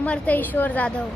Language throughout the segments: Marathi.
समर्थ ईश्वर जाधव.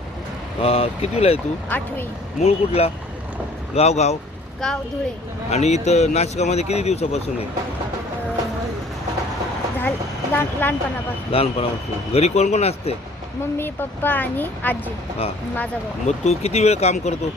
कितवीला आहे तू? 8वी. मूळ कुठला? गाव गाव धुळे. आणि इथं नाशिकामध्ये किती दिवसापासून आहे? लहानपणापासून. घरी कोण कोण असते? मम्मी, पप्पा आणि आजी. हा. माझा भाऊ. मग तू किती वेळ काम करतो?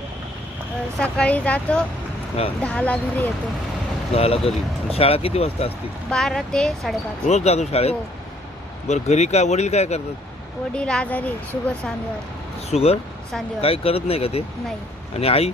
सकाळी जातो, हा. 10ला घरी येतो. 10ला घरी. शाळा किती वाजता असते? 12 ते 5:30. रोज जातो शाळेत? हो. बरं, घरी काय वडील काय करतात? वडील आजारी, शुगर शुगर? सांधेवर. काही करत नाही का ते? नाही. आणि आई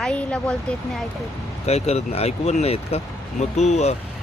आईला बोलता येत नाही, ऐकू. काही करत नाही, ऐकू पण नाही येत का? मग तू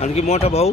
आणखी मोठा भाऊ?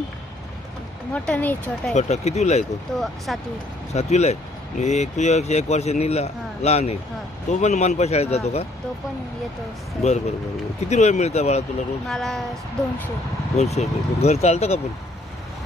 मोठा नाही, छोटा आहे. छोटा कितवीला आहे तो? तो 7वी. 7वीला आहे. तुझ्या 1 वर्षांनी लहान आहे. हा. तो पण मनपा शाळेत जातो का? तो पण येतो. बरं. किती रुपये मिळतात बाळा तुला रोज? मला 200. 200 रुपये. घर चालतं का पण?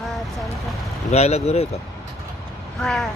हा, चालतं. राहायला घर आहे का? हा,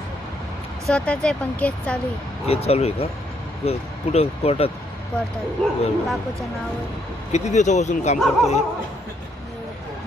स्वतःच आहे, पण केस चालू आहे. केस चालू आहे का? कुठं? कोर्टात? कोर्टात. बरं. काकूच्या नावावर. किती दिवसापासून काम करतोय?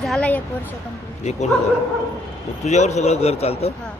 झाला 1 वर्ष कंप्लीट. 1 वर्ष झालं. मग तुझ्यावर सगळं घर चालतं? हा.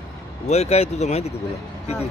वय काय तुझं माहिती का तुला? किती?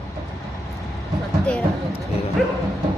13.